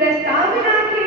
प्रस्तावना के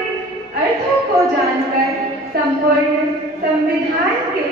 अर्थों को जानकर संपूर्ण संविधान के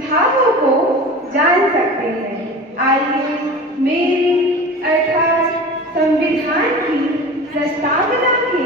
भावों को जान सकते हैं। आइए मेरी अर्थात संविधान की प्रस्तावना के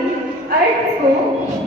अर्थ को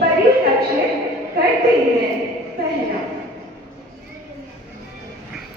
परिलक्षित करते हैं। पहला,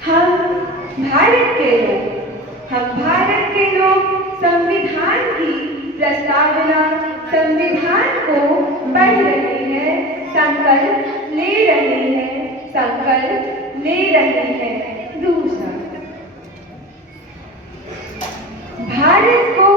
हम भारत के लोग संविधान की प्रस्तावना संविधान को पढ़ रहे हैं, संकल्प ले रहे हैं। दूसरा, भारत को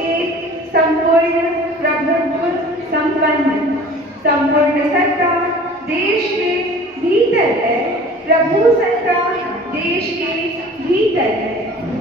एक संपूर्ण प्रभुत्व संपूर्ण सत्ता देश के भीतर है, प्रभु सत्ता देश के भीतर है।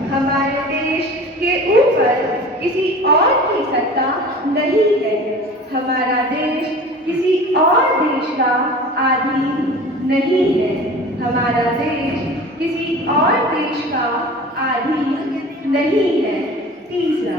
हमारे देश के ऊपर किसी और की सत्ता नहीं है। हमारा देश किसी और देश का अधीन नहीं है। हमारा देश किसी और देश का अधीन नहीं है। तीसरा,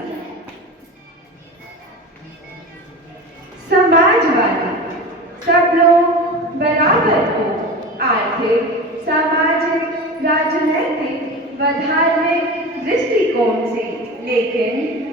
समाजवादी सब लोग बराबर हो, आर्थिक, सामाजिक, राजनैतिक व धार्मिक दृष्टिकोण से, लेकिन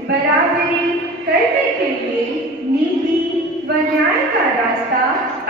बराबरी करने के लिए नीति व न्याय का रास्ता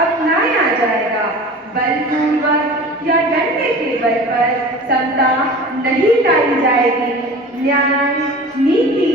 अपनाया जाएगा। बलपूर्वक या डंडे के बल पर समता नहीं लाई जाएगी। न्याय, नीति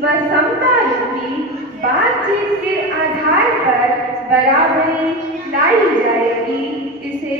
व समता रूपी बातचीत के आधार पर बराबरी लाई जाएगी। इसे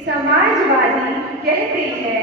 समाजवादी कहते हैं।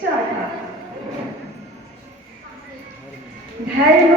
चौथा, धर्म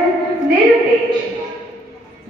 निरपेक्ष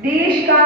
देश का,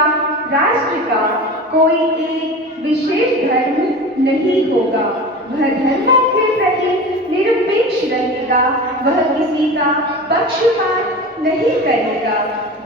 राष्ट्र का कोई एक विशेष धर्म नहीं होगा। वह धर्मों के प्रति निरपेक्ष रहेगा। वह किसी का पक्षपात नहीं करेगा।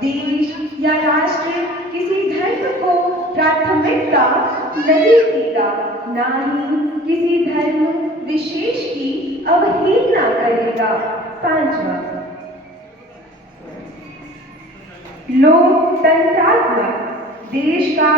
देश या राष्ट्र किसी धर्म को प्राथमिकता नहीं देगा, ना ही किसी धर्म विशेष की अवहेलना करेगा। पांचवा, लोकतंत्रात्मक देश का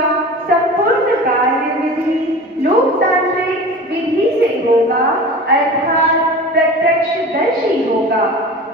संपूर्ण कार्यविधि लोकतांत्रिक विधि से होगा, अर्थात प्रत्यक्षदर्शी होगा।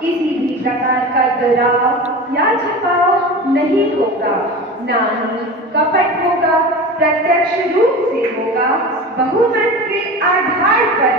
किसी भी प्रकार का दबाव या छपाव नहीं होगा, ना ही कपट होगा। प्रत्यक्ष रूप से होगा, बहुमत के आधार पर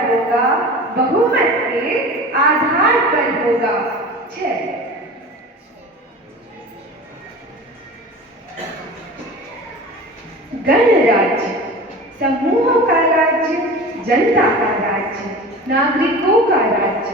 होगा। 6, गणराज्य समूहों का राज्य, जनता का राज्य, नागरिकों का राज्य।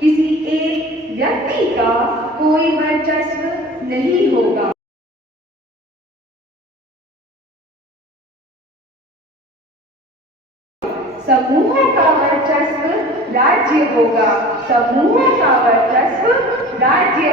किसी एक व्यक्ति का कोई वर्चस्व नहीं होगा। समूहों का वर्चस्व राज्य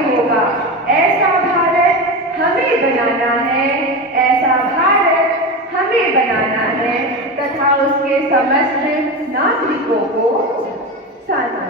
होगा। ऐसा भारत हमें बनाना है तथा उसके समस्त नागरिकों को साझा।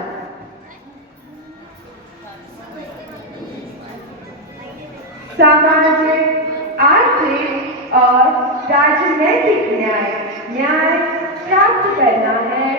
सामाजिक, आर्थिक और राजनैतिक न्याय प्राप्त करना है।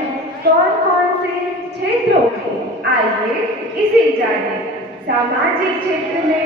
कौन कौन से क्षेत्रों में, आइए इसे जानें। सामाजिक क्षेत्र में,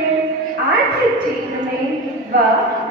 आर्थिक क्षेत्र में व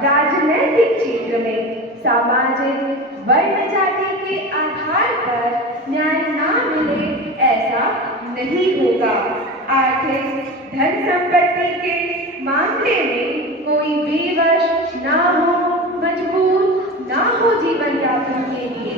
राजनैतिक क्षेत्र में। सामाजिक, वर्ण, जाति के आधार पर न्याय ना मिले ऐसा नहीं होगा। आर्थिक, धन संपत्ति के मामले में कोई बेवश ना हो, मजबूर ना हो जीवन यापन के लिए।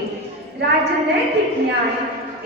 राजनैतिक न्याय,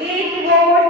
एक वोट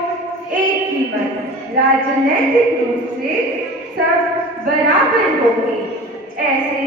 एक कीमत। राजनैतिक रूप से सब बराबर होंगे। ऐसे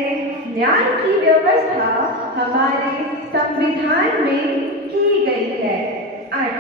न्याय की व्यवस्था हमारे संविधान में की गई है। 8,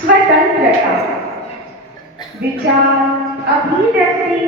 स्वतंत्रता, विचार, अभिव्यक्ति,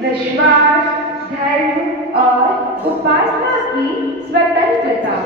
विश्वास, धर्म और उपासना की स्वतंत्रता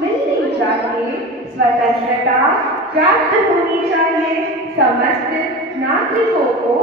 मिलनी चाहिए। स्वतंत्रता प्राप्त होनी चाहिए। समस्त नागरिकों को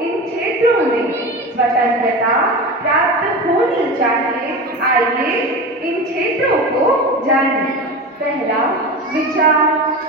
इन क्षेत्रों में स्वतंत्रता प्राप्त होनी चाहिए। आइए इन क्षेत्रों को जानें। पहला विचार,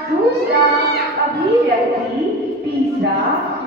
दूसरा अभिव्यक्ति, तीसरा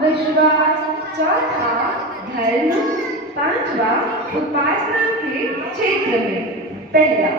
विश्वास, चौथा धर्म, पांचवा उपासना के क्षेत्र में। पहला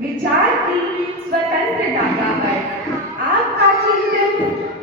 विचार की स्वतंत्रता का अर्थ आपका चिंतन,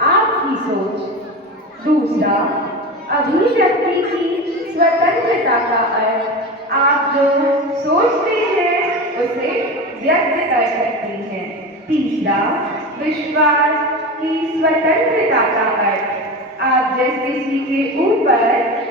आपकी सोच। दूसरा अभिव्यक्ति की स्वतंत्रता का अर्थ आप जो सोचते हैं उसे व्यक्त कर सकते हैं। तीसरा विश्वास की स्वतंत्रता का अर्थ आप जिस किसी के ऊपर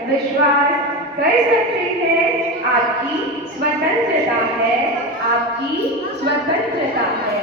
विश्वास कर सकते हैं, आपकी स्वतंत्रता है, आपकी स्वतंत्रता है।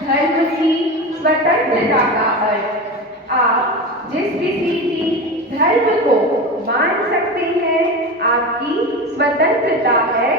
धर्म की स्वतंत्रता का अर्थ आप जिस किसी भी धर्म को मान सकते हैं, आपकी स्वतंत्रता है।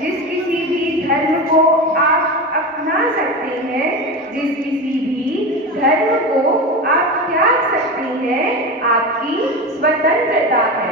जिस किसी भी धर्म को आप अपना सकते हैं, जिस किसी भी धर्म को आप त्याग सकते हैं, आपकी स्वतंत्रता है।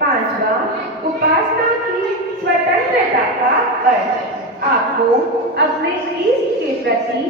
पांचवा उपासना की स्वतंत्रता का अर्थ आपको अपने इष्ट के प्रति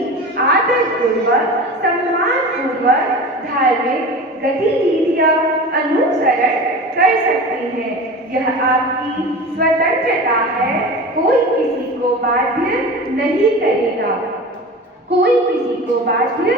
आदर पूर्वक, सम्मान पूर्वक धार्मिक गतिविधियां अनुसरण कर सकते हैं। यह आपकी स्वतंत्रता है। कोई किसी को बाध्य नहीं करेगा, कोई किसी को बाध्य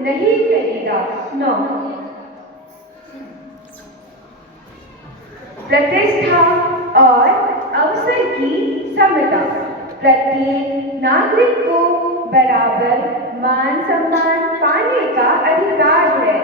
नहीं करेगा। 9 प्रतिष्ठा और अवसर की समता। प्रत्येक नागरिक को बराबर मान सम्मान पाने का अधिकार है।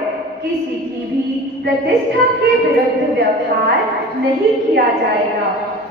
किसी की भी प्रतिष्ठा के विरुद्ध व्यवहार नहीं किया जाएगा।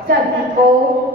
सभी को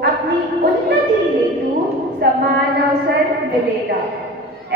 अपनी उन्नति हेतु समान अवसर मिलेगा।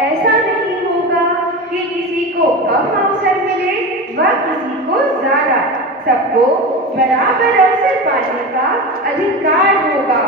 ऐसा नहीं होगा कि किसी को कम अवसर मिले व किसी को ज्यादा। सबको बराबर अवसर पाने का अधिकार होगा।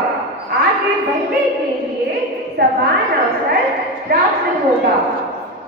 आगे बढ़ने के लिए समान अवसर प्राप्त होगा।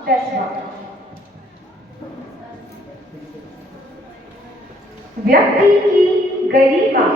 10वां व्यक्ति की गरिमा।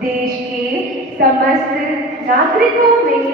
देश के समस्त नागरिकों में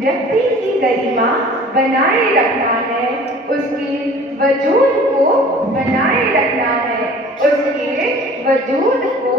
व्यक्ति की गरिमा बनाए रखना है, उसके वजूद को बनाए रखना है, उसके वजूद को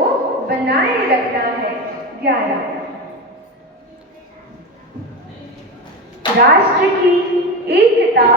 बनाए रखना है। 11 राष्ट्र की एकता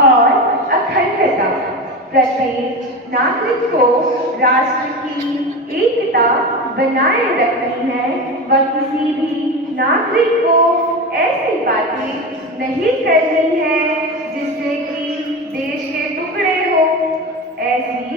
और अखंडता। प्रत्येक नागरिक को राष्ट्र की एकता बनाए रखनी है व किसी भी नागरिक को ऐसी बातें नहीं करनी है जिससे कि देश के टुकड़े हो। ऐसी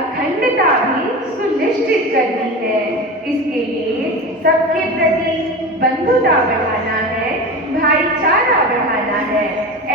अखंडता भी सुनिश्चित करनी है। इसके लिए सबके प्रति बंधुता बढ़ाना है, भाईचारा बढ़ाना है।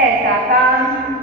ऐसा काम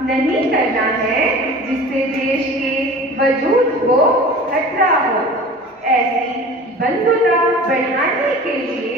नहीं करना है जिससे देश के वजूद को खतरा हो। ऐसी बंधुता बढ़ाने के लिए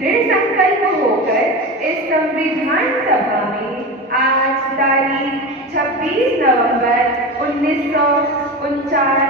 दृढ़ संकल्प होकर इस संविधान सभा में आज तारीख 26 नवंबर 1949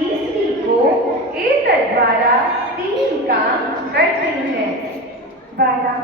ईस्वी को एतद द्वारा 3 काम करते हैं। 12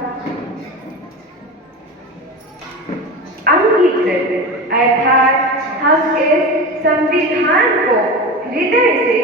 अंगीकृत, अर्थात हम इस संविधान को हृदय से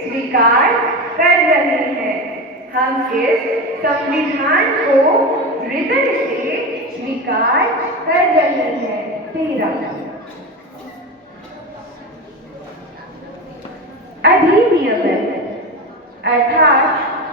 स्वीकार कर रहे हैं। हम इस संविधान को हृदय से स्वीकार कर रहे हैं। 13 अधिनियमन, अर्थात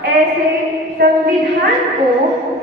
ऐसे संविधान को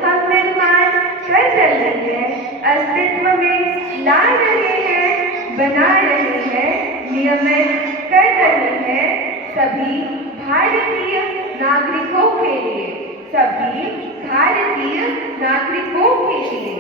हम निर्माण कर रहे हैं, अस्तित्व में ला रहे हैं, बना रहे हैं, नियमित कर रहे हैं सभी भारतीय नागरिकों के लिए, सभी भारतीय नागरिकों के लिए।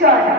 14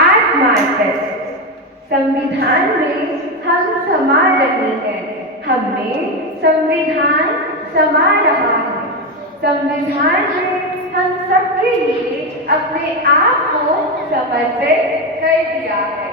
आत्मार्पण, संविधान में हम समा रहे हैं, हमें संविधान समा रहा है। संविधान में हम सबके लिए अपने आप को समर्पित कर दिया है।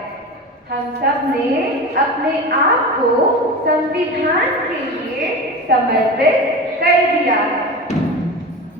हम सब ने अपने आप को संविधान के लिए समर्पित कर दिया है।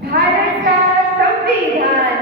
भारत का संविधान